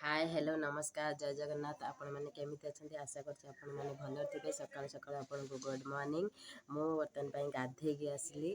Hi hello नमस्कार जय जगन्नाथ आपण मैंने केमी अच्छा आशा कर भल थे सका सका आपन को गुड मॉर्निंग मु बर्तन पर गाधे आसली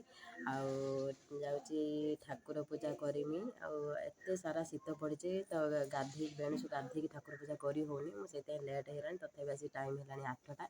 आउे ठाकुर पूजा करमी आत सारा शीत पड़ी तो गाधे बेणुसु गाधे ठाकुर पूजा करी होनी मुझे लेट हो तथा आसी टाइम है 8टा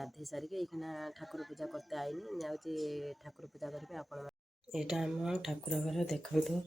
गाधे सारिके ये ठाकुर पूजा करते आईनी जाऊँगी ठाकुर पूजा करें आप यहाँ ठाकुर घर देखो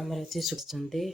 आमर अच्छे सुखते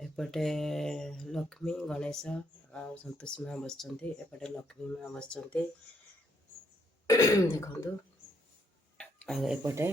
एपटे लक्ष्मी गणेश संतोषी माँ बस एपटे लक्ष्मी माँ बस देखु एपटे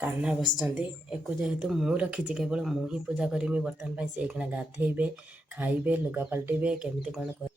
कान्हा बस जेहेतु मु रखी केवल मु ही पूजा करी बर्तमान से गाधेबे खाइबे लुगा पलटेबे केमी कौन कर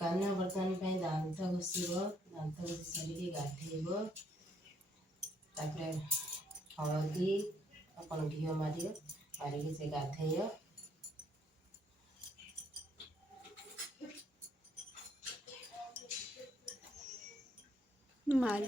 कान्हा बर्तमान दांत घोषब दांत घोषि सारिकी गाधेब तापर हलदी अपन घी मारिकी से गाधेय मार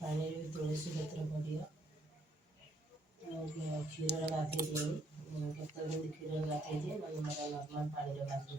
पानी तुलसी पत्र पड़ियो क्षीर गाधे केत क्षीर गाधे नर्माल पानी गाधे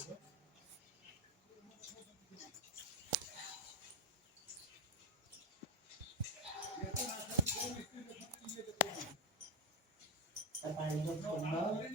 पानी फूल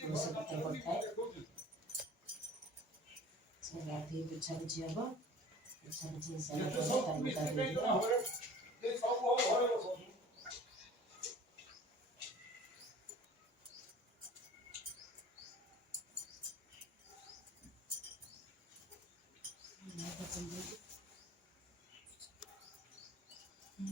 तुलसी पत्र पड़ता से गाधे पोछा पोछी हम पोछा पोछी सारा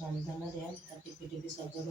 चंदन टिपि टिपि सज कर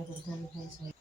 ବାହାର କରିଥାନ୍ତି ପାଇଁ ଶୋଇ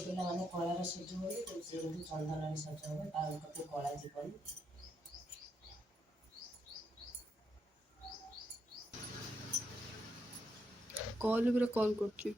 ପିଲାମାନେ କଳାରେ ସଜ ହୁଏ ସେ କିନ୍ତୁ ଚନ୍ଦନରେ ସଜ ହୁଏ ତା କତେ କଳା ଯିବନି। କଲ୍ ଉପରେ କଲ୍ କରୁଛି।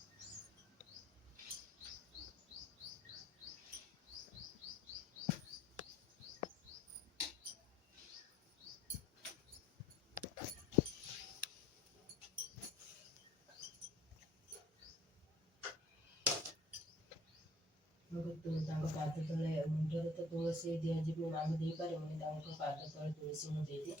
ତାଙ୍କ ପାଦ ତଳେ ମୁଣ୍ଡରେ ତ ତୁଳସୀ ଦିଆଯିବ ଆମେ ଦେଇପାରିବୁନି ତାଙ୍କ ପାଦ ତଳେ ତୁଳସୀ ମୁଁ ଦେଇଦିଏ।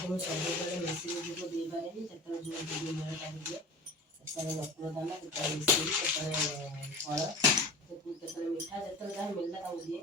ମୁଁ ସବୁବେଳେ ମିଶିକି ଯିବ ଦେଇପାରେନି କେତେବେଳେ ଯେଉଁ ଦିଦି ମେଳ ଟାଣିଦିଏ କେତେବେଳେ ରତ୍ନଦାନ କେତେବେଳେ ମିଶିକି କେତେବେଳେ ଫଳ କେତେବେଳେ ମିଠା ଯେତେବେଳେ ଯାହା ମିଳିଲା ତାଙ୍କୁ ଦିଏ।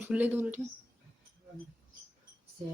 ଝୁଲେଇ ଦଉନ ଟିକେ। ସେ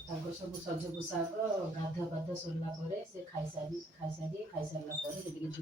ତାଙ୍କର ସବୁ ସଜ ପୋଷାକ ଗାଧୁଆ ପାଧୁଆ ସରିଲା ପରେ ସେ ଖାଇସାରିଲା ପରେ ସେ ଟିକେ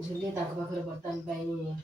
ଝୁଲିଏ ତାଙ୍କ ପାଖରେ ବର୍ତ୍ତମାନ ପାଇଁ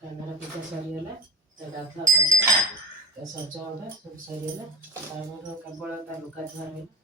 କାନର ପୂଜା ସରିଗଲା ତ ଗାଧୁଆ ପାଧୁଆ ସଜ ହବା ସବୁ ସରିଗଲା ତାଙ୍କର କେବଳ ତା ଲୁଗା ଧୁଆ ରହିଲା।